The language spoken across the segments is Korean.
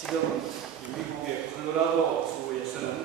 지금 미국의 콜로라도 주에서는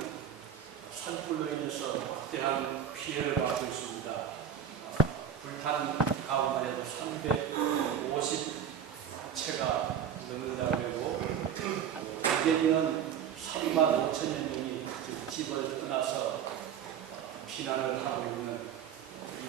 산불로 인해서 막대한 피해를 받고 있습니다. 불탄 가운데에도 350채가 넘는다고 하고 이제는 3만 5천여 명이 집을 떠나서 피난을 하고 있는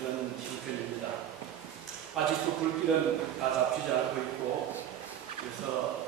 이런 형편입니다. 아직도 불길은 다 잡히지 않고 있고, 그래서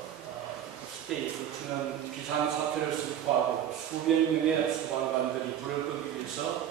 스테이트는 비상사태를 선포하고 수백 명의 소방관들이 불을 끄기 위해서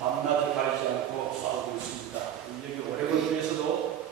밤낮을 가리지 않고 싸우고 있습니다. 여기 오레곤주에서도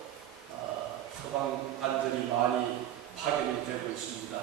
소방관들이 많이 파견이 되고 있습니다.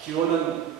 기온은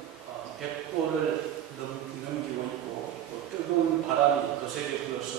100도를 넘기고 있고, 또 뜨거운 바람이 거세게 불어서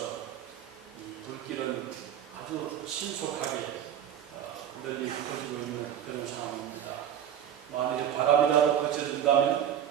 이 불길은 아주 신속하게 널리 퍼지고 있는 그런 상황입니다. 만약에 바람이라도 그쳐진다면,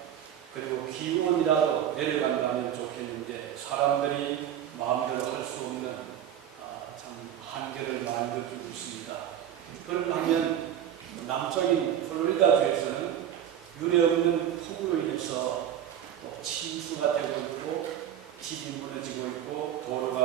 그리고 기온이라도 내려간다면 좋겠는데 사람들이 마음대로 할 수 없는 참 한계를 많이 느끼고 있습니다. 그런가 하면 남쪽인 플로리다주에서는 유례없는 폭우로 인해서 침수가 되고 있고 집이 무너지고 있고 도로가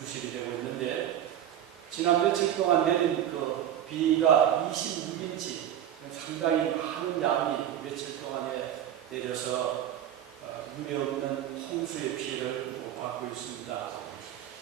유실이 되고 있는데, 지난 며칠 동안 내린 그 비가 26인치, 상당히 많은 양이 며칠 동안에 내려서 유례없는 홍수의 피해를 받고 있습니다.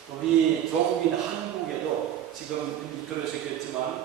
우리 조국인 한국에도 지금 들으셨겠지만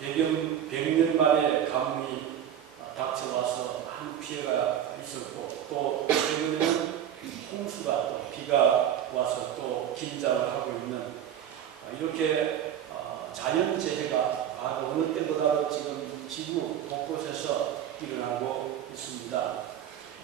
100년 만에 가뭄이 닥쳐와서 많은 피해가 있었고, 또 최근에는 홍수가 또 비가 와서 또 긴장을 하고 있는 이렇게 자연재해가 어느 때보다도 지금 지구 곳곳에서 일어나고 있습니다.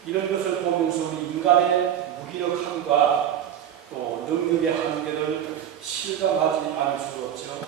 이런 것을 보면서 우리 인간의 무기력함과 또 능력의 한계를 실감하지 않을 수가 없죠.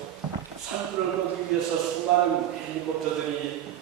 산불을 끄기 위해서 수많은 헬리콥터들이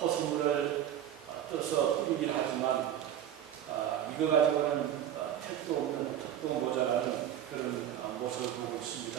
호수물을 떠서 뿌리긴 하지만 이거 가지고는 택도 없는 턱도 모자라는 그런 모습을 보고 있습니다.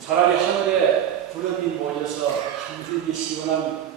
차라리 하늘에 구름이 모여서 한 줄기 시원한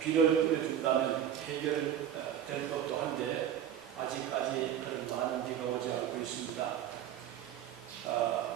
비를 뿌려준다면 해결될 것도 한데 아직까지 그런 많은 비가 오지 않고 있습니다.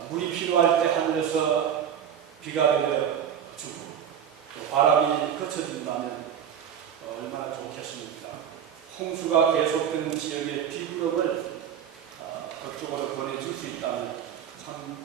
물이 필요할 때 하늘에서 비가 내려주고 또 바람이 그쳐진다면 얼마나 좋겠습니까? 홍수가 계속되는 지역의 비구름을 그쪽으로 보내줄 수 있다면 참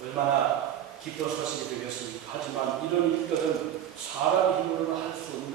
얼마나 기쁜 소식이 되겠습니까? 하지만 이런 일들은 사람 힘으로는 할 수 없는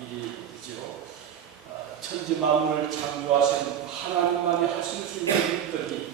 일이죠. 천지 만물을 창조하신 하나님만이 하실 수 있는 일들이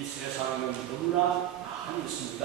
이 세상에는 너무나 많이 있습니다.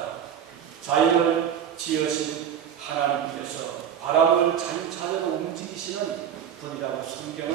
자연을 지으신 하나님께서 바람을 자유자재로 움직이시는 분이라고 성경은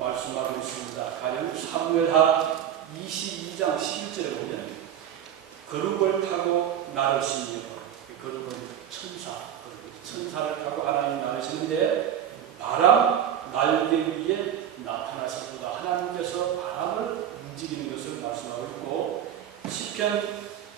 말씀하고 있습니다. 가령 사무엘하 22장 11절에 보면 거룩을 타고 나르시며, 거룩은 천사를 타고 하나님 나르시는데 바람 날개 위에 나타나셨다. 하나님께서 바람을 움직이는 것을 말씀하고 있고, 시편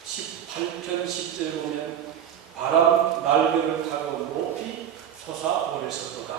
18편 10절에 보면 바람 날개를 타고 높이 솟아오르셨도다.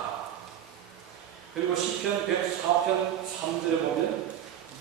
그리고 시편 104편 3절에 보면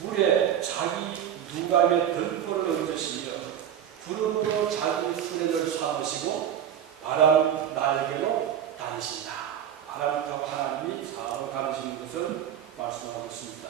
물에 자기 누각에 등불을 얹으시며 구름으로 자기 수레를 삼으시고 바람 날개로 다니신다. 바람을 타고 하나님이 사로 다니시는 것을 말씀하고 있습니다.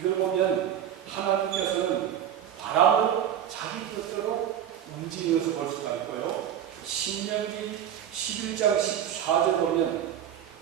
이걸 보면 하나님께서는 바람을 자기 뜻대로 움직이는 것을 볼 수가 있고요. 신명기 11장 14절 보면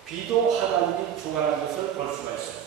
비도 하나님이 주관하는 것을 볼 수가 있어요.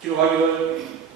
기록하기를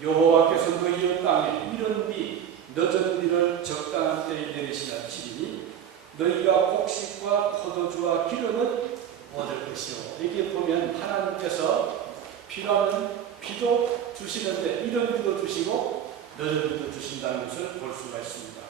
여호와께서 너희의 땅에 이른 비 늦은 비를 적당한 때에 내리시나 치리니 너희가 곡식과 포도주와 기름은 얻을 것이요. 여기에 보면 하나님께서 필요하면 비도 주시는데 이른 비도 주시고 늦은 비도 주신다는 것을 볼 수가 있습니다.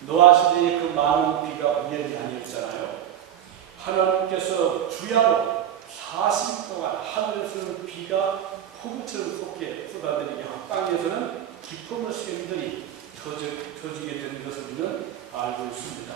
노아 시대에 그 많은 비가 우연히 아니었잖아요. 하나님께서 주야로 40일 동안 하늘에서는 비가 폭우처럼 쏟게 쏟아내리게 하고 땅에서는 깊은 수염들이 터지게 되는 것을 우리는 알고 있습니다.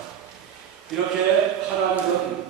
이렇게 하나님은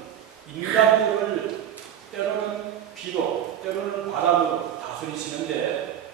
인간들을 때로는 비로, 때로는 바람으로 다스리시는데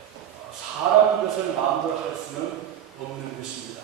사람 것을 마음대로 할 수는 없는 것입니다.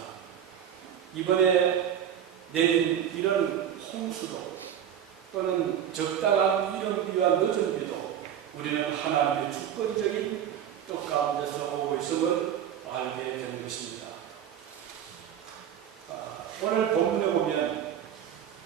이번에 내린 이런 홍수도 또는 적당한 이런 비와 늦은 비도 우리는 하나님의 주권적인 뜻 가운데서 오고 있음을 알게 되는 것입니다. 오늘 본문에 보면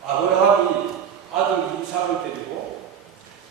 아브라함이 아들 이삭을 데리고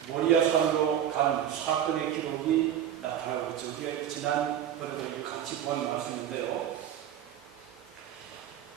모리아 산으로 간 사건의 기록이 나타나고 있죠. 우리가 지난번에도 같이 본 말씀인데요.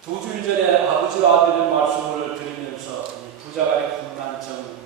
2주일 전에 아버지와 아들의 말씀을 들으면서 부자간의 분란점,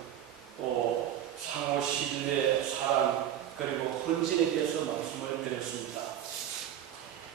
또 상호 신뢰, 사랑, 그리고 헌신에 대해서 말씀을 드렸습니다.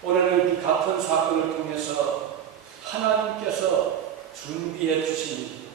오늘은 이 같은 사건을 통해서 하나님께서 준비해 주신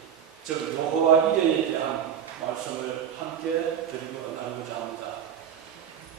즉 여호와 이레에 대한 말씀을 함께 드리고 나누고자 합니다.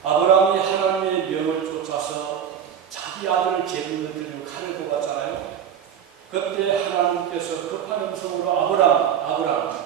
아브라함이 하나님의 명을 쫓아서 자기 아들을 제물로 드리고 칼을 뽑았잖아요. 그때 하나님께서 급한 음성으로 아브라함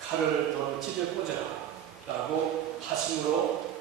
칼을 너 집에 꽂아라 라고 하심으로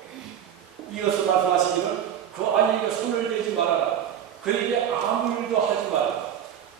이어서 말씀하시기는 그 아이에게 손을 대지 말아라. 그에게 아무 일도 하지 말아라.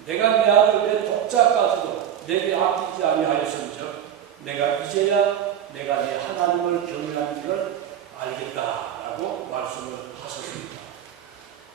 내가 내 아들 내 독자까지도 내게 아끼지 아니하였은즉 내가 이제야 내가 내 하나님을 경외하는 줄을 알겠다라고 말씀을 하셨습니다.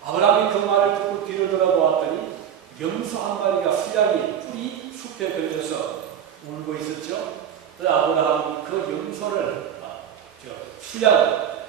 아브라함이 그 말을 듣고 뒤를 돌아보았더니 염소 한 마리가 수양이 뿔이 숲에 걸려서 울고 있었죠. 그래서 아브라함은 그 염소를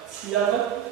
수양은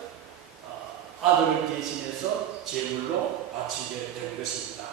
아들을 대신해서 제물로 바치게 된 것입니다.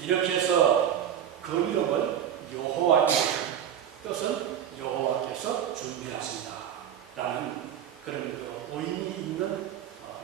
이렇게 해서 그 이름을 여호와 이레, 뜻은 여호와께서 준비하신다 라는 그런 의미 있는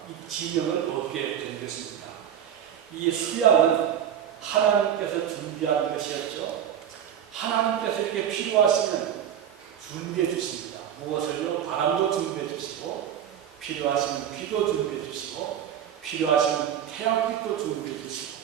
이 지명을 얻게 된 것입니다. 이 수양은 하나님께서 준비한 것이었죠. 하나님께서 이렇게 필요하시면 준비해 주십니다. 무엇을요? 바람도 준비해 주시고, 필요하시면 비도 준비해 주시고, 필요하시면 태양빛도 준비해 주시고,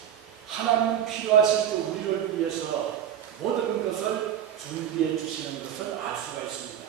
하나님 필요하실 때 우리를 위해서 모든 것을 준비해 주시는 것을 알 수가 있습니다.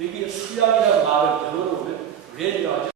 여기 수양이라는 말을 영어로 보면 렘이라고 하죠.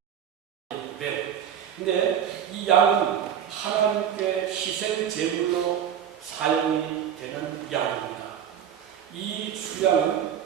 렘. 근데 이 양은 하나님께 희생 제물로 사용이 되는 양입니다. 이 수양은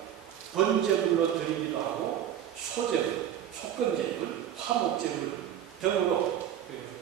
번제물로 드리기도 하고 소제물, 속건제물, 화목제물 등으로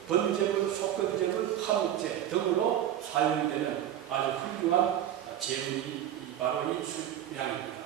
번제물, 속건제물, 화목제 등으로 사용되는 아주 훌륭한 제물이 바로 이 수양입니다.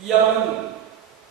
이 양은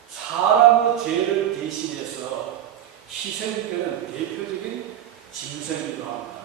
사람의 죄를 대신해서 희생되는 대표적인 짐승이기도 합니다.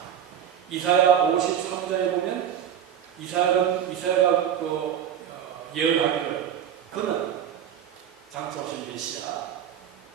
이사야 53장에 보면 이사야가 예언하기를 그는 장차 오신 메시아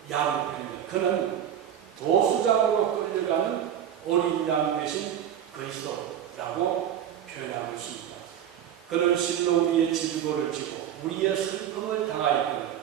양입니다. 그는 도수장으로 끌려가는 어린 양 대신 그리스도라고 표현하고 있습니다. 그는 실로 우리의 질고를 지고 우리의 슬픔을 당하였거든.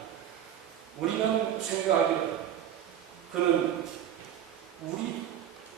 우리는 생각하기를 그는 우리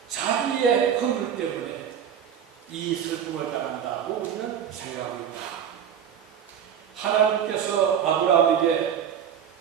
자기의 허물 때문에 이 슬픔을 당한다고 우리는 생각합니다. 하나님께서 아브라함에게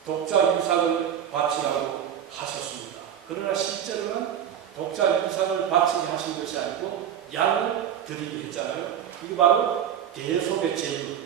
독자 이삭을 바치라고 하셨습니다. 그러나 실제로는 독자 이삭을 바치게 하신 것이 아니고 양을 드리게 했잖아요. 이게 바로 대속의 제물,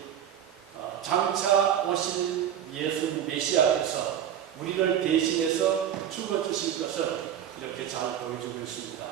장차 오실 예수 메시아께서 우리를 대신해서 죽어주실 것을 이렇게 잘 보여주고 있습니다.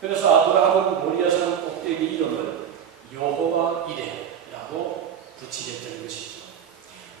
그래서 아브라함은 모리아산 꼭대기 이름을 여호와 이레라고 붙이게 된 것이죠.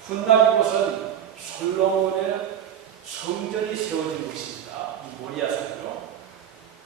훗날 이곳은 솔로몬의 성전이 세워진 곳입니다. 이 모리아산으로.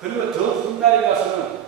그리고 더 훗날에 가서는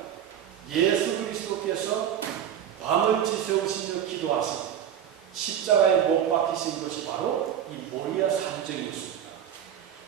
예수 그리스도께서 밤을 지새우시며 기도하신 십자가에 못 박히신 것이 바로 이 모리아 산정이었습니다.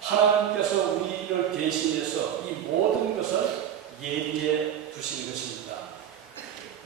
하나님께서 우리를 대신해서 이 모든 것을 예비해 두신 것입니다.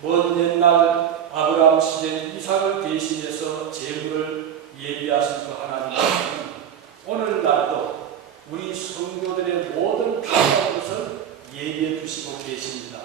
먼 옛날 아브라함 시대 이삭을 대신해서 제물을 예비하신 그 하나님께서는 오늘날도 우리 성도들의 모든 필요한 것을 예비해 두시고 계십니다.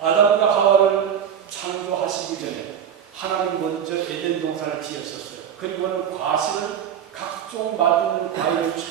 아담과 하와를 창조하시기 전에 지었었어요. 그리고는 과실을 각종 맛있는 과일을 쫙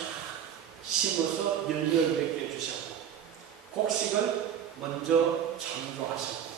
심어서 열매를 맺게 해주셨고, 곡식을 먼저 창조하셨고,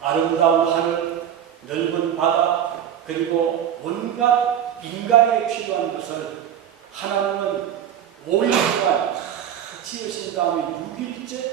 아름다운 하늘, 넓은 바다, 그리고 온갖 인간에 필요한 것을 하나님은 5일 동안 다 지으신 다음에 6일째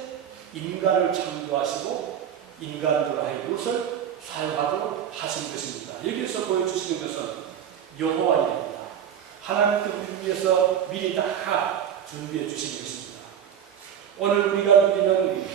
인간을 창조하시고 인간들 하여금 그것을 사용하도록 하신 것입니다. 여기서 보여주시는 것은 여호와입니다. 하나님께 우리 위해서 미리 다 준비해 주신 것입니다. 오늘 우리가 누리는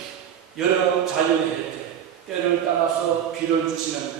여러 자연의 혜택, 때를 따라서 비를 주시는 것,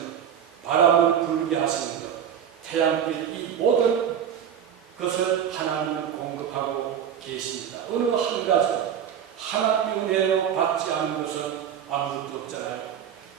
바람을 불게 하시는 것, 태양빛, 이 모든 것을 하나님은 공급하고 계십니다. 어느 한 가지 하나님의 은혜로 받지 않은 것은 아무것도 없잖아요.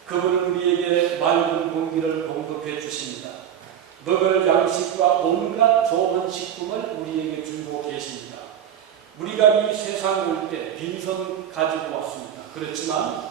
그분은 우리에게 맑은 공기를 공급해 주십니다. 먹을 양식과 온갖 좋은 식품을 우리에게 주고 계십니다. 우리가 이 세상에 올 때 빈손 가지고 왔습니다. 그렇지만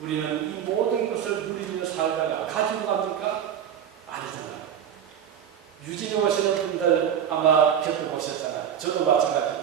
우리는 이 모든 것을 누리며 살다가 가지고 갑니까? 아니잖아요. 유진이 오시는 분들 아마 겪어보셨잖아요. 저도 마찬가지고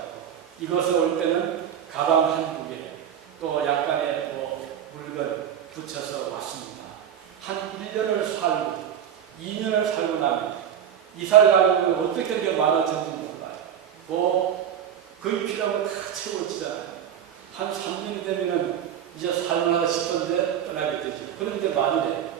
이것을 올 때는 가방 한 무게 또 약간의 물건 붙여서 왔습니다. 한 1년을 살고 2년을 살고 나면 이사를 가면 어떻게 그렇게 많아졌는지 몰라요. 거의 필요한 거 다 채워지잖아요. 한 3년이 되면은 이제 살만하다 싶은데 떠나게 되죠. 그런데 만일에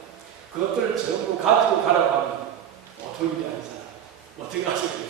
그것들을 전부 가지고 가라고 하면 보통 일이 아니잖아요. 어떻게 하시겠어요?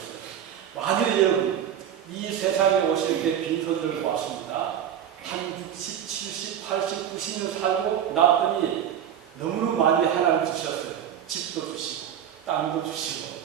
만일에 여러분 이 세상에 오실 때 빈손 들고 왔습니다. 한 60, 70, 80, 90년 살고 났더니 너무나 많이 하나님 주셨어요. 집도 주시고 땅도 주시고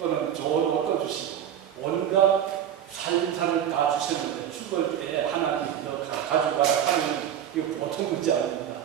또는 좋은 옷도 주시고 온갖 살림살을 다 주셨는데 죽을 때 하나님 너 가지고 가라 하면 이거 보통 문제 아닙니다.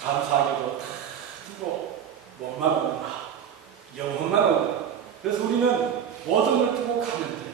감사하게도 다 두고 몸만 오느라 영혼만 오느라. 그래서 우리는 모든 걸 두고 가면 돼요.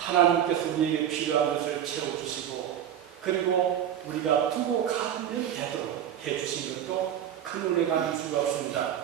하나님께서 우리에게 필요한 것을 채워주시고 그리고 우리가 두고 가면 되도록 해주신 것도 큰 은혜가 아닐 수가 없습니다.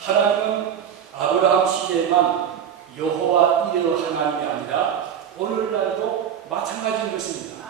하나님은 아브라함 시대에만 여호와 이레 하나님이 아니라 오늘날도 마찬가지인 것입니다.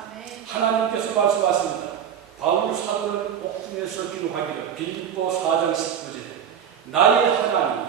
하나님께서 말씀하십니다. 바울 사도는 옥중에서 기록하기를 빌립보 4장 19절 나의 하나님이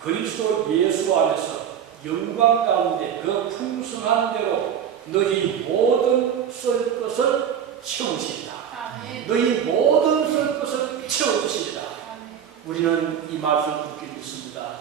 그리스도 예수 안에서 영광 가운데 그 풍성한 대로 너희 모든 쓸 것을 채우시리라. 너희 모든 쓸 것을 채워주시리라. 우리는 이 말씀을 듣게 믿습니다.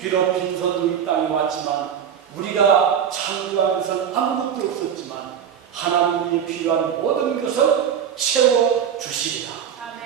비록 빈손으로 이 땅에 왔지만 우리가 창조한 것은 아무것도 없었지만 하나님이 필요한 모든 것을 채워주시리라.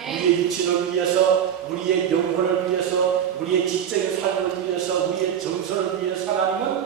우리의 육신을 위해서, 우리의 영혼을 위해서, 우리의 지적인 삶을 위해서, 우리의 정서를 위해서 하나님은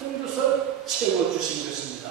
모든 것을 채워주신 것입니다.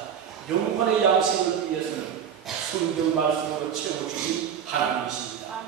영혼의 양식을 위해서는 성경 말씀으로 채워주신 하나님이십니다.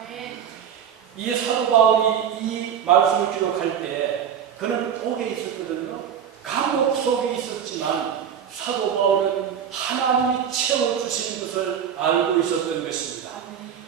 이 사도 바울이 이 말씀을 기록할 때 그는 옥에 있었거든요. 감옥 속에 있었지만 사도 바울은 하나님이 채워주신 것을 알고 있었던 것입니다.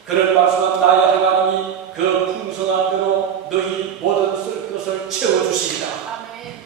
그런 말씀은 나의 하나님이 그 풍성한 대로 너희 모든 쓸 것을 채워주시리라.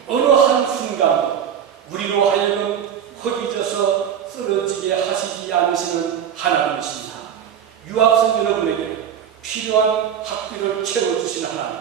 어느 한 순간도 우리로 하여금 허기져서 쓰러지게 하시지 않으시는 하나님이십니다. 유학생 여러분에게 필요한 학비를 채워주시는 하나님,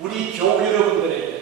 우리 교회 여러분들에게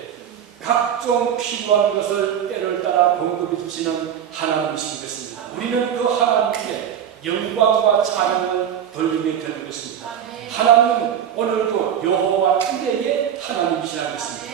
각종 필요한 것을 때를 따라 공급해 주시는 하나님이신 것입니다. 우리는 그 하나님께 영광과 찬양을 돌리게 되는 것입니다. 하나님은 오늘도 여호와 이레의 하나님이시라는 것입니다.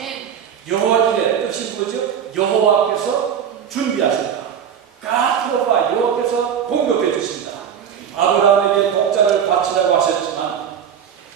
여호와 이레 뜻이 뭐죠? 여호와께서 준비하신다. 가트로바 여호와께서 공급해 주신다. 아브라함에게 독자를 바치라고 하셨지만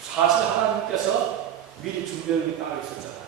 사실 하나님께서 미리 준비한 게 따로 있었잖아요.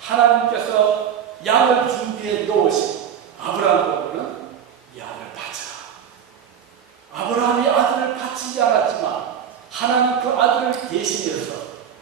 하나님께서 양을 준비해 놓으시고 아브라함 보고는 양을 바쳐라. 아브라함이 아들을 바치지 않았지만 하나님 그 아들을 대신해서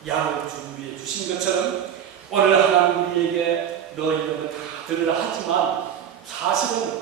양을 준비해 주신 것처럼 오늘 하나님 우리에게 너 이런 거 다 들으라 하지만 사실은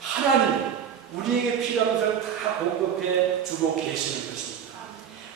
하나님 우리에게 필요한 것을 다 공급해 주고 계시는 것입니다.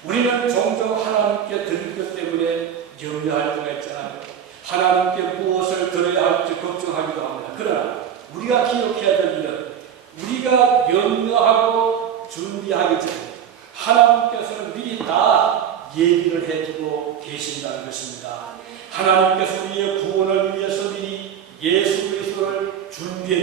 우리는 종종 하나님께 드릴 것 때문에 염려할 때가 있잖아요. 하나님께 무엇을 들어야 할지 걱정하기도 합니다. 그러나 우리가 기억해야 될 일은 우리가 염려하고 준비하기 전에 하나님께서는 미리 다 얘기를 해두고 계신다는 것입니다. 하나님께서 우리의 구원을 위해서 미리 예수 그리스도를 준비해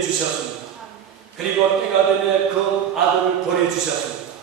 주셨습니다. 그리고 때가 되면 그 아들을 보내주셨습니다.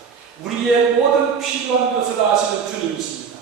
우리의 모든 필요한 것을 아시는 주님이십니다.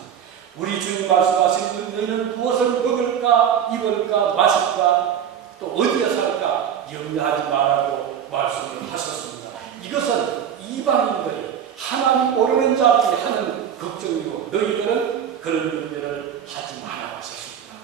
우리 주님 말씀하신 너희는 무엇을 먹을까 입을까 마실까 또 어디에 살까 염려하지 말라고 말씀을 하셨습니다. 이것은 이방인들이 하나님 모르는 자들이 하는 걱정이고 너희들은 그런 염려를 하지 말라고 하셨습니다.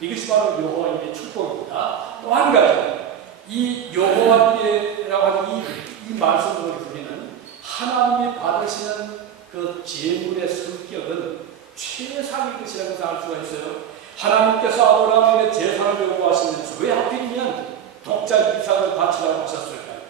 이것이 바로 여호와의 축복입니다. 또 한 가지 이 여호와께라고 하는 이 말씀을 우리는 하나님이 받으시는 그 제물의 성격은 최상의 것이라는 것을 알 수가 있어요. 하나님께서 아브라함에게 제사를 요구하시면서 왜 하필이면 독자 이삭을 바치라고 하셨을까요?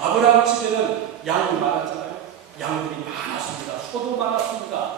아브라함 집에는 양이 많았잖아요. 양들이 많았습니다. 소도 많았습니다.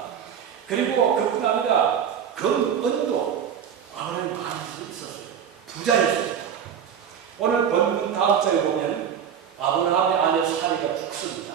그리고 그뿐 아니라 금은도 아브라함이 많이 있었어요. 부자였어요. 오늘 본문 다음 장에 보면 아브라함의 아내 사리가 죽습니다.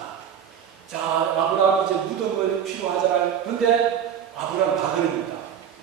자, 아브라함이 이제 무덤을 필요하잖아요. 그런데 아브라함 가거입니다.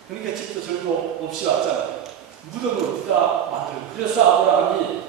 그러니까 집도 절도 없이 왔잖아요. 무덤을 어디다 만들고. 그래서 아브라함이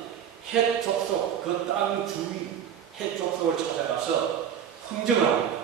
헷 족속, 그 땅 주인 헷 족속을 찾아가서 흥정을 합니다.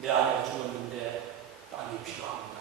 내 아내가 죽었는데 땅이 필요합니다.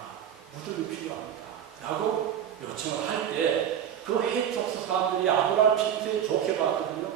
무덤이 필요합니다. 라고 요청을 할 때 그 헷 족속 사람들이 아브라함 평소에 좋게 봤거든요.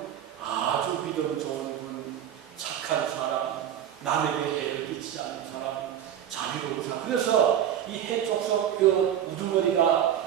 아주 믿음 좋은 분, 착한 사람, 남에게 해를 끼치지 않는 사람, 자비로운 사람. 그래서 이 헷 족속 그 우두머리가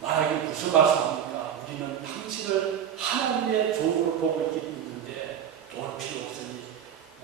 말하기 무슨 말씀합니까? 우리는 당신을 하나님의 종으로 보고 있는데 도울 필요 없으니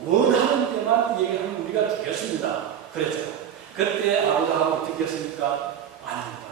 원하는 데만 얘기하면 우리가 죽겠습니다. 그랬죠. 그때 아브라함은 어떻게 했습니까? 아닙니다.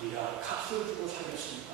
우리가 값을 주고 사겠습니다.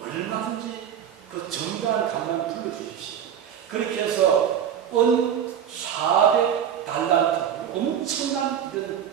얼마든지 그 정당한 값만 불러주십시오. 그렇게 해서 은 400달란트, 엄청난 이런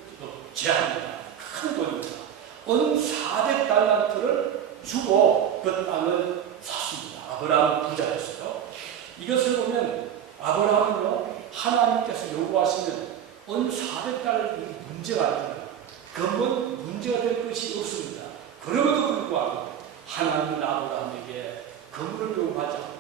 제한입니다. 큰 돈입니다. 은 400달란트를 주고 그 땅을 샀습니다. 아브라함은 부자였어요. 이것을 보면 아브라함은요, 하나님께서 요구하시는 은 400달란트 문제가 아닙니다. 그건 문제가 될 것이 없습니다. 그럼에도 불구하고 하나님은 아브라함에게 건물을 요구하지 않고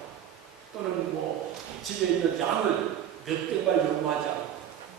또는 뭐 집에 있는 양을 몇 백만 요구하지 않고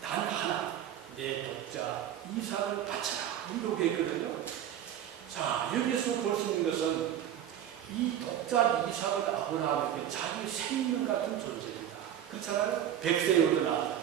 단 하나 내 독자 이삭을 바쳐라 이렇게 했거든요. 자, 여기서 볼 수 있는 것은 이 독자 이삭은 아브라함에게 자기 생명 같은 존재입니다. 그렇잖아요. 백세의 아들,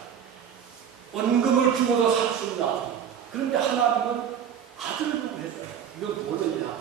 원금을 주고도 살 수 있는 아들입니다. 그런데 하나님은 아들을 요구했어요. 이건 뭐는 아들이야?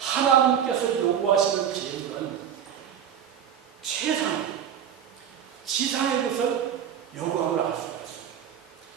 하나님께서 요구하시는 제물은 최상의 지상의 것을 요구함을 알 수가 있어요.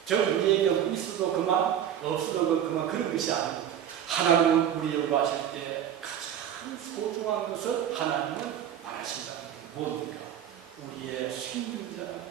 저 우리에게 있어도 그만, 없어도 그만 그런 것이 아닙니다. 하나님은 우리 요구하실 때 가장 소중한 것을 하나님은 말하신다는 게 뭡니까? 우리의 생명이잖아요.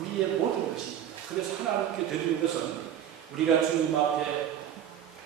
우리의 모든 것입니다. 그래서 하나님께 드리는 것은 우리가 주님 앞에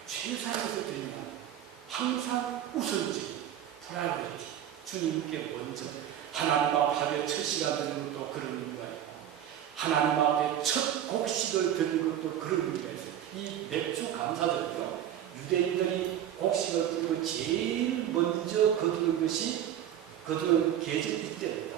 최상의 것을 드리면 항상 우선지, 프라이어리티, 주님께 먼저 하나님 앞에 하루에 첫 시간 드리는 것도 그런 의미가 있고 하나님 앞에 첫 곡식을 드리는 것도 그런 의미가 있어요. 이 맥주 감사절은요, 유대인들이 곡식을 드리고 제일 먼저 거두는 것이 거두는 계절이 이때입니다.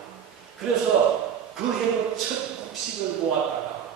그래서 그 해로 첫 곡식을 모았다가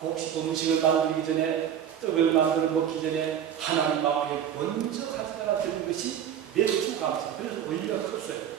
곡식 음식을 만들기 전에 떡을 만들어 먹기 전에 하나님 앞에 먼저 가져다 드리는 것이 맥주 감사. 그래서 의미가 컸어요.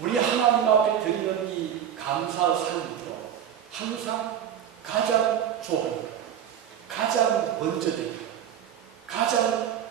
우리 하나님 앞에 드리는 이 감사 삶도 항상 가장 좋은, 가장 먼저 되는, 가장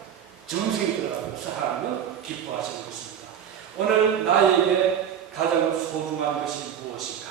정성이 들어가면서 하나님은 기뻐하시는 것입니다. 오늘 나에게 가장 소중한 것이 무엇인가?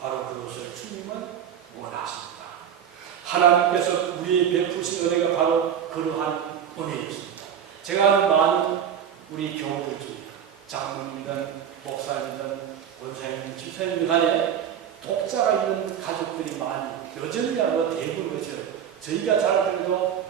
바로 그것을 주님은 원하십니다. 하나님께서 우리 베푸신 은혜가 바로 그러한 은혜였습니다. 제가 아는 많은 우리 교우들 중에 장로님이든 목사님이든 원사님이든 집사님이든 간에 독자가 있는 가족들이 많이 여전히 대부분 그죠. 저희가 잘 알기로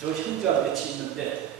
저 형제가 몇이 있는데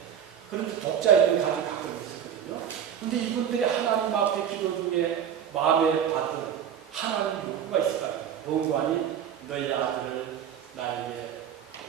그런데 독자 있는 가족이 가끔 있었거든요. 근데 이분들이 하나님 앞에 기도 중에 마음에 받은 하나님 요구가 있었다는 거예요. 뭔가니 너희 아들을 나에게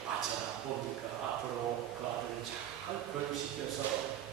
바쳐라. 뭡니까? 앞으로 그 아들을 잘 교육시켜서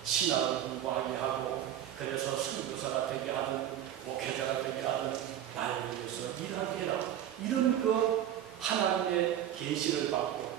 신학을 공부하게 하고 그래서 선교사가 되게 하든 목회자가 되게 하든 나를 위해서 일하게 해라. 이런 그 하나님의 계시를 받고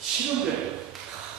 싫은데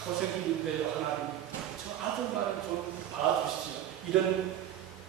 고생인데요. 하나님 저 아들만은 좀 봐주시죠. 이런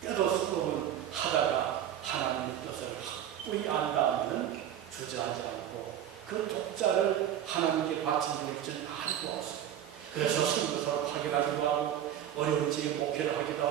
뼈도스러움을 하다가 하나님의 뜻을 확고히 안다면 주저하지 않고 그 독자를 하나님께 바치는 것을 알고 왔어요. 그래서 선교사로 파견하기도 하고 어려운 지에 목회를 하기도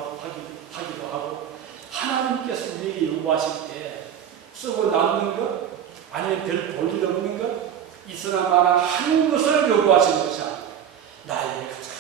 하고 하나님께서 우리에게 요구하실 때 쓰고 남는 것 아니면 별 볼일 없는 것 있으나 마나 하는 것을 요구하시는 것이 아니라 나에게 가장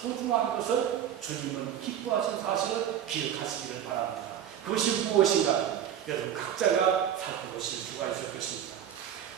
소중한 것을 주님은 기뻐하신 사실을 기억하시기를 바랍니다. 그것이 무엇인가 여러분 각자가 살펴보실 수가 있을 것입니다.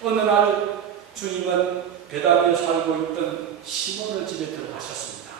어느 날 주님은 베다니에 살고 있던 시몬의 집에 들어가셨습니다.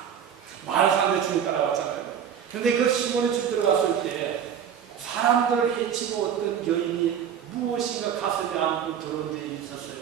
많은 사람들이 주님 따라왔잖아요. 그런데 그 시몬의 집 들어갔을 때 사람들을 해치고 어떤 여인이 무엇인가 가슴에 안고 들어온 데 있었어요.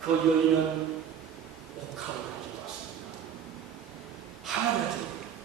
그 여인은 옥합을 가지고 왔습니다. 항아리죠.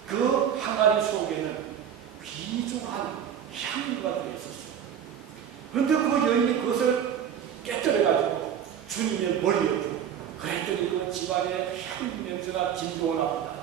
그 항아리 속에는 귀중한 향유가 들어있었어요. 그런데 그 여인이 그것을 깨뜨려가지고 주님의 머리에 두고 그랬더니 그 집안에 향유 냄새가 진동을 합니다.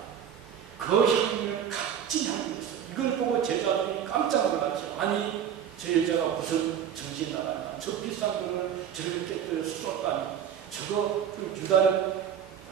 그 향유는 값진 향유였어요. 이걸 보고 제자들이 깜짝 놀랐죠. 아니 저 여자가 무슨 정신 나갔나. 저 비싼 돈을 저렇게 깨뜨려서 쏟다니. 저거 그 유다는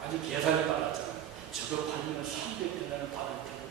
아주 계산이 빨랐잖아요. 저거 팔면 300데나리온을 받을 테고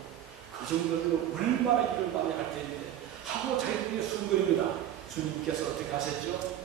그 정도면 얼마나 일을 많이 할 텐데 하고 자기들이 숨거립니다. 주님께서 어떻게 하셨죠?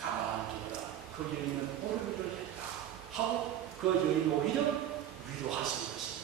가만두라. 그 여인은 옳은 일을 했다 하고 그 여인을 오히려 위로하신 것입니다.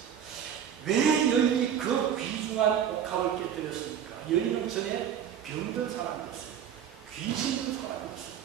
왜 여인이 그 귀중한 옥합을 깨뜨렸습니까? 여인은 전에 병든 사람이었어요. 귀신 든 사람이었어요.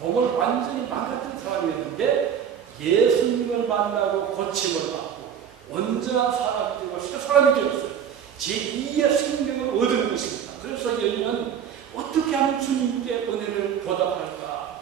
몸을 완전히 망가뜨린 사람이었는데 예수님을 만나고 고침을 받고 온전한 사람이 되고 새 사람이 되었어요. 제2의 생명을 얻은 것입니다. 그래서 여인은 어떻게 하면 주님께 은혜를 보답할까?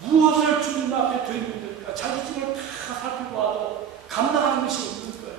무엇을 주님 앞에 드리면 될까? 자기 집을 다 살펴봐도 감당하는 것이 없는 거예요.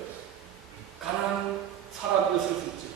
가난한 사람이었을 수 있죠.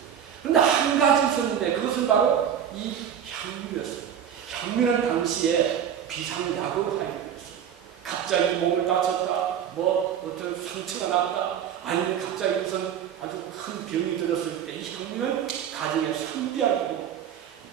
그런데 한 가지 있었는데 그것은 바로 이 향유였어요. 향유는 당시에 비상약으로 사용됐어요. 갑자기 몸을 다쳤다, 뭐 어떤 상처가 났다, 아니면 갑자기 무슨 아주 큰 병이 들었을 때 이 향유는 가정의 상비약이고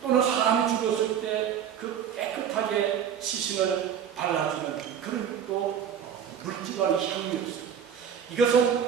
또는 사람이 죽었을 때 그 깨끗하게 시신을 발라주는 그런 또 물질화의 향유였어요. 이것은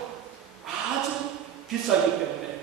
아주 비싸기 때문에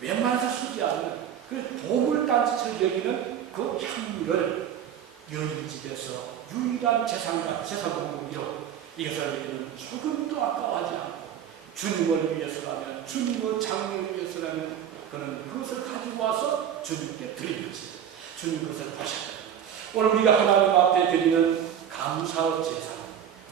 웬만해서 쓰지 않는 그 보물단지처럼 여기는 그 향유를 여인 집에서 유일한 재산공으로 이것을 여기는 조금도 아까워하지 않고 주님을 위해서라면 주님의 장래를 위해서라면 그는 그것을 가지고 와서 주님께 드리는 것이에요. 주님 그것을 보셨거든요. 오늘 우리가 하나님 앞에 드리는 감사의 제사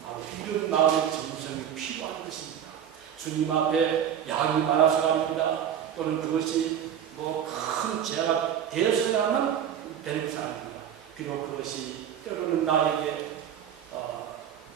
바로 이런 마음의 정성이 필요한 것입니다. 주님 앞에 양이 많아서가 아닙니다. 또는 그것이 뭐 큰 죄가 되어서야만 되는 것이 아닙니다. 비록 그것이 때로는 나에게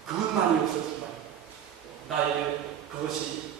그것만이 없을 수가 있고 나에게 그것이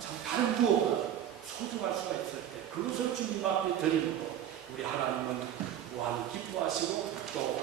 참 다른 무엇보다 소중할 수가 있을 때 그것을 주님 앞에 드리는 것 우리 하나님은 무한히 기뻐하시고 또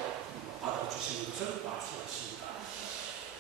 받아주시는 것을 말씀하십니다.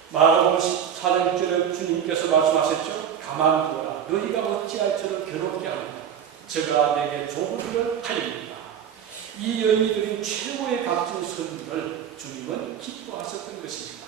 마가복음 4장 6절에 주님께서 말씀하셨죠. 가만두어라. 너희가 어찌할 저를 괴롭게 하느냐. 제가 내게 조부를 하리이다. 이 여인이 드린 최고의 값진 선물을 주님은 기뻐하셨던 것입니다.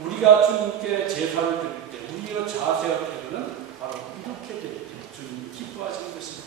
우리가 주님께 제사를 드릴 때 우리의 자세와 태도는 바로 이렇게 드릴 때 주님이 기뻐하시는 것입니다.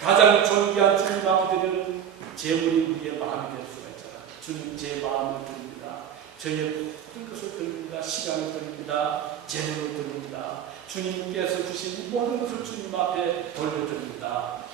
가장 존귀한 주님 앞에 드리는 제물이 우리의 마음이 될 수가 있잖아요. 주님 제 마음을 드립니다. 저의 모든 것을 드립니다. 시간을 드립니다. 재능을 드립니다. 주님께서 주신 모든 것을 주님 앞에 돌려드립니다.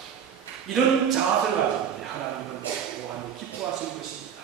이런 자세를 가지고 하나님은 무한히 기뻐하시는 것입니다.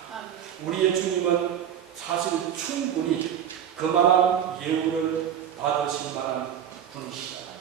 우리의 주님은 사실 충분히 그 그만한 예우를 받으실 만한 분이시잖아요.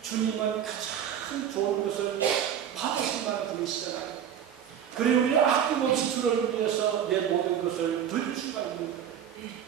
주님은 가장 좋은 것을 받으실 만한 분이시잖아요. 그리고 우리는 아낌없이 주를 위해서 내 모든 것을 드릴 수가 있는 거예요.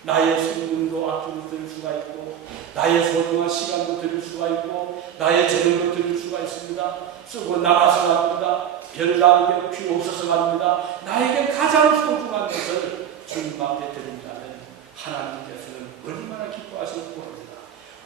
나의 생명도 아낌없이 드릴 수가 있고, 나의 소중한 시간도 드릴 수가 있고, 나의 재능도 드릴 수가 있습니다. 쓰고 나가서 합니다. 별나에게 필요 없어서 합니다. 나에게 가장 소중한 것을 주님 앞에 드린다면 하나님께서는 얼마나 기뻐하실까 합니다.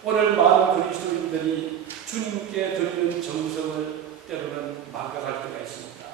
오늘 많은 그리스도인들이 주님께 드리는 정성을 때로는 망각할 때가 있습니다.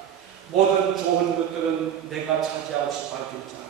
모든 좋은 것들은 내가 차지하고 싶어 할 때 있잖아요.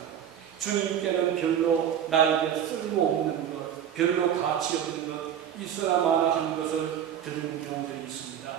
주님께는 별로 나에게 쓸모없는 것, 별로 가치 없는 것, 있으나 마나 하는 것을 드리는 경우들이 있습니다.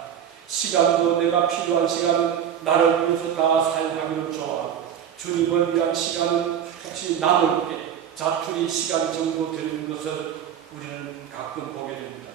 시간도 내가 필요한 시간은 나를 위해서 다 사용하기로 좋아하고, 주님을 위한 시간은 혹시 남을 때 자투리 시간 정도 드리는 것을 우리는 가끔 보게 됩니다.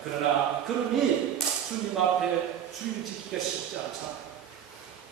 그러니 주님 앞에 주일 지키기가 쉽지 않잖아요.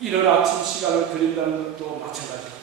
이런 아침 시간을 드린다는 것도 마찬가지입니다.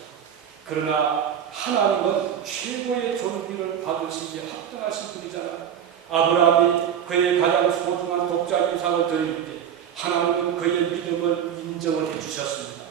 그러나 하나님은 최고의 존귀를 받으시기에 합당하신 분이잖아요. 아브라함이 그의 가장 소중한 독자 이삭을 드릴 때 하나님은 그의 믿음을 인정을 해주셨습니다.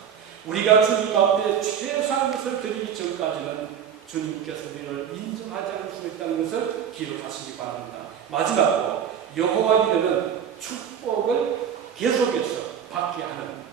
우리가 주님 앞에 최소한 것을 드리기 전까지는 주님께서 우리를 인정하지 않을 수 있다는 것을 기록하시기 바랍니다. 마지막으로 여호와 이르는 축복을 계속해서 받게 하는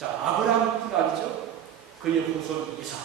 아브라함뿐 아니죠. 그의 후손 이삭,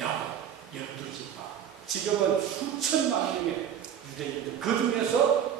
야곱, 12지파, 지금은 수천만 명의 유대인들, 그 중에서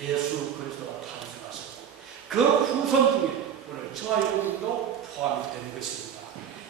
예수 그리스도가 탄생하셨고 그 후손 중에 오늘 저와 여러분도 포함이 되는 것입니다.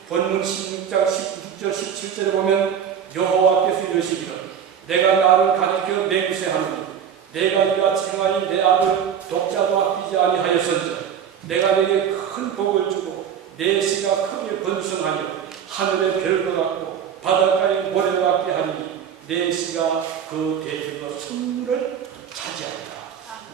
본문 16장 16절 17절에 보면 여호와께서 이르시기를 내가 나를 가리켜 맹세하노니 내가 이같이 행하니 내 아들 독자도 아끼지 아니하였은즉 내가 내게 큰 복을 주고 내 씨가 크게 번성하여 하늘의 별과 같고 바닷가의 모래와 같게 하니 내 씨가 그 대적의 선물을 차지한다.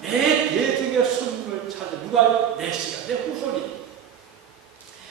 내 대적의 선물을 차지. 누가? 내 씨가, 내 후손이.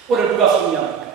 오늘 누가 승리합니까?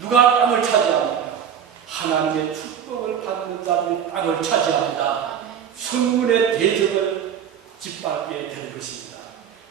누가 땅을 차지합니까? 하나님의 축복을 받는 자들이 땅을 차지합니다. 성문의 대적을 짓밟게 되는 것입니다.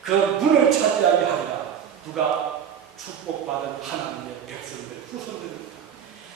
그 문을 차지하게 하리라. 누가? 축복받은 하나님의 백성들, 후손들입니다.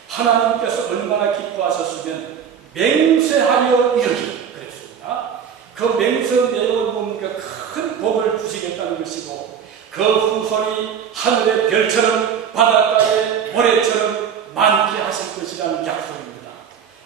하나님께서 얼마나 기뻐하셨으면 맹세하여 이르기 그랬습니다. 그 맹세 내용을 보니까 큰 복을 주시겠다는 것이고 그 후손이 하늘의 별처럼 바닷가의 모래처럼 많게 하실 것이라는 약속입니다.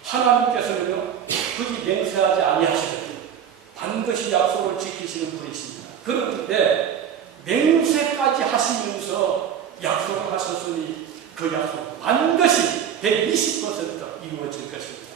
하나님께서는요 굳이 맹세하지 아니하시거든요. 반드시 약속을 지키시는 분이십니다. 그런데 맹세까지 하시면서 약속을 하셨으니 그 약속 반드시 120% 이루어질 것입니다.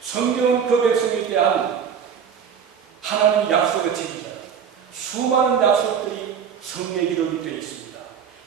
성경은 그 백성에 대한 하나님의 약속을 지키자 수많은 약속들이 성경에 기록이 되어 있습니다.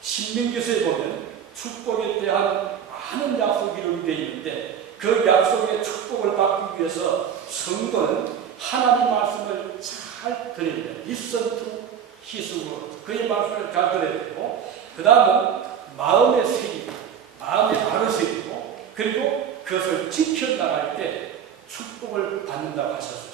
신명기서에 보면 축복에 대한 많은 약속이 기록이 되어 있는데 그 약속의 축복을 받기 위해서 성도는 하나님 말씀을 잘 들어야 돼요. Listen to His word. 그의 말씀을 잘 들어야 되고 그 다음은 마음에 새기고 마음에 바로 새기고 그리고 그것을 지켜나갈 때 축복을 받는다고 하셨어요.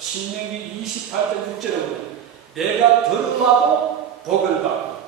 신명기 28장 6절에 보면 내가 들어와도 복을 받고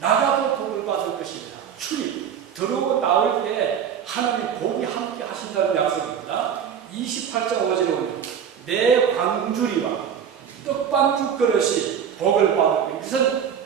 나가도 복을 받을 것입니다. 출입 들어오고 나올 때 하나님 복이 함께 하신다는 약속입니다. 28장 5절에 보면 내 광주리와 떡반죽 그릇이 복을 받고 이것은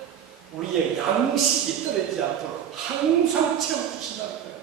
우리의 양식이 떨어지지 않도록 항상 채워주신다는 거예요.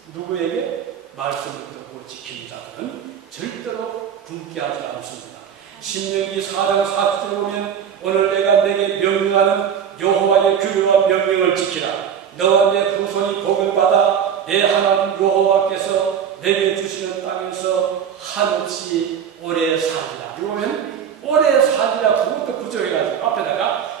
누구에게? 말씀을 듣고 지키는 자들은 절대로 굶게 하지 않습니다. 신명기 4장 40절에 보면 오늘 내가 내게 명령하는 여호와의 규례와 명령을 지키라. 너와 내 후손이 복을 받아 내 하나님 여호와께서 내게 주시는 땅에서 한없이 오래 살리라. 이러면 오래 살리라 그것도 부정해가지고 앞에다가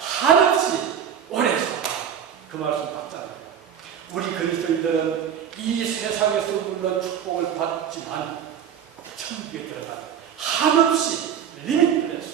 한없이 오래 살라. 그 말씀 받잖아요. 우리 그리스도인들은 이 세상에서 물론 축복을 받지만 천국에 들어가는 한없이 리미트레스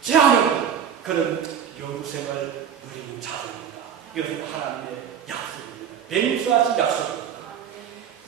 제한 없는 그런 영생을 누리는 자들입니다. 이것은 하나님의 약속입니다. 맹세하신 약속입니다.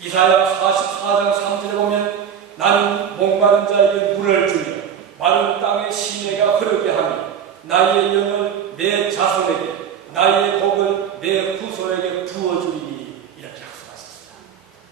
이사야 44장 3절에 보면 나는 목마른 자에게 물을 주며 마른 땅에 시내가 흐르게 하며 나의 영을 내 자손에게 나의 복을 내 후손에게 부어주리니 이렇게 약속하셨습니다.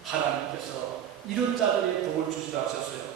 하나님께서 이런 자들의 복을 주시라 하셨어요.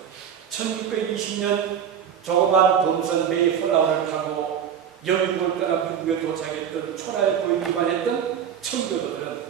1620년 조그만 동선 메이플라워를 타고 영국을 떠나 미국에 도착했던 초라해 보이기만 했던 청교도들은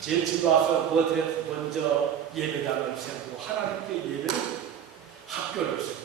제일 집에 와서 먼저 예배당을 세우고 하나님께 예배를 학교를 세우고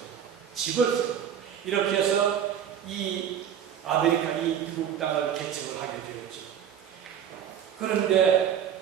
집을 세우고 이렇게 해서 이 아메리카 이 미국 땅을 개척을 하게 되었죠. 그런데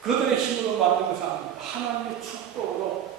그들의 힘으로 만든 것은 아닙니다. 하나님의 축복으로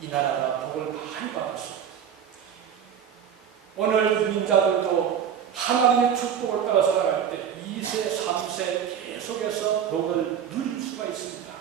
이 나라가 복을 많이 받았습니다. 오늘 유민자들도 하나님의 축복을 따라 살아갈 때 2세, 3세 계속해서 복을 누릴 수가 있습니다.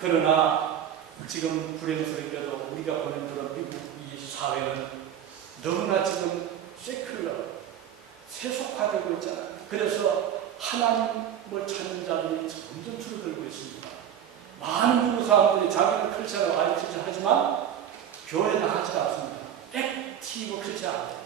그러나 지금 불행스럽게도 우리가 보는 그런 미국 이 사회는 너무나 지금 세큘러, 세속화되고 있잖아요. 그래서 하나님을 찾는 자들이 점점 줄어들고 있습니다. 많은 미국 사람들이 자기는 크리스천이라고 가르치자 하지만 교회에 나가지 않습니다. 액티브 크리스천,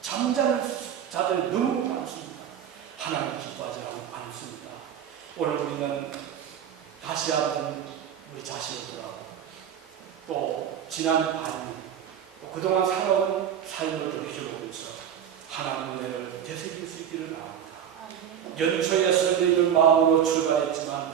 잠자는 자들이 너무 많습니다. 하나님 기뻐하지 않습니다. 오늘 우리는 다시 한번 우리 자신을 돌아보고 또 지난 반년 또 그동안 살아온 삶을 돌이켜보면서 하나님 은혜를 되새길 수 있기를 바랍니다. 연초에 설레이는 마음으로 출발했지만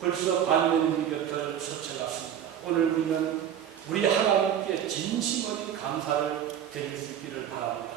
벌써 반년이 우리 곁을 스쳐갔습니다. 오늘 우리는 우리 하나님께 진심 어린 감사를 드릴 수 있기를 바랍니다.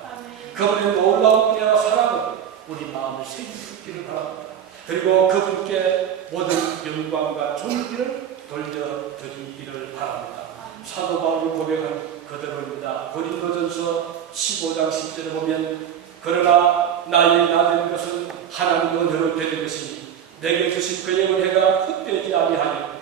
그분의 놀라운 은혜와 사랑을 우리 마음을 새길 수 있기를 바랍니다. 그리고 그분께 모든 영광과 존귀를 돌려드리기를 바랍니다. 사도 바울이 고백한 그대로입니다. 고린도전서 15장 10절에 보면 그러나 나의 나된 것은 하나님 은혜로 되는 것이니 내게 주신 그의 은혜가 헛되지 아니하니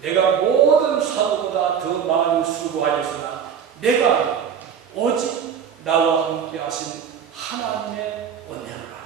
내가 모든 사도보다 더 많이 수고하였으나 내가 오직 나와 함께 하신 하나님의 은혜로라.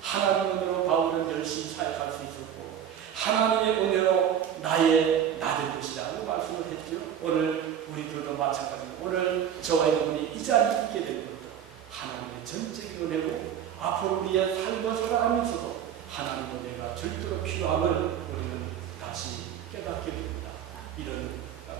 하나님의 은혜로 바울은 열심히 사역할 수 있었고 하나님의 은혜로 나의 나된 것이라고 말씀을 했죠. 오늘 우리들도 마찬가지입니다. 오늘 저와 여러분이 이 자리에 있게 된 것도 하나님의 전적인 은혜고 앞으로 우리의 삶을 살아가면서도 하나님의 은혜가 절대로 필요함을 우리는 다시 깨닫게 됩니다. 이런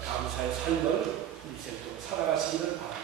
감사의 삶을 인생도 살아가시기를 바랍니다.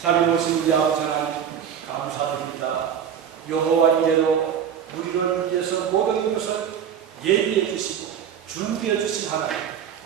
자비에 오신 우리 아버지 하나님 감사드립니다. 여호와 이래로 우리를 위해서 모든 것을 예비해 주시고 준비해 주신 하나님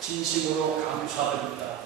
진심으로 감사드립니다.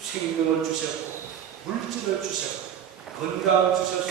생명을 주셨고 물질을 주셨고 건강을 주셨고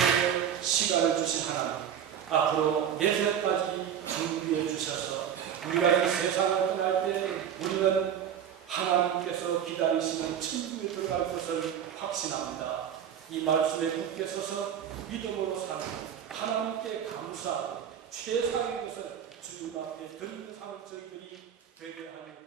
시간을 주신 하나님 앞으로 내세까지 준비해 주셔서 우리가 이 세상을 떠날 때 우리는 하나님께서 기다리시는 천국에 들어갈 것을 확신합니다. 이 말씀에 굳게 서서 믿음으로 살고 하나님께 감사하고 최상의 것을 주님 앞에 드리는 삶을 저희들이 되게 하여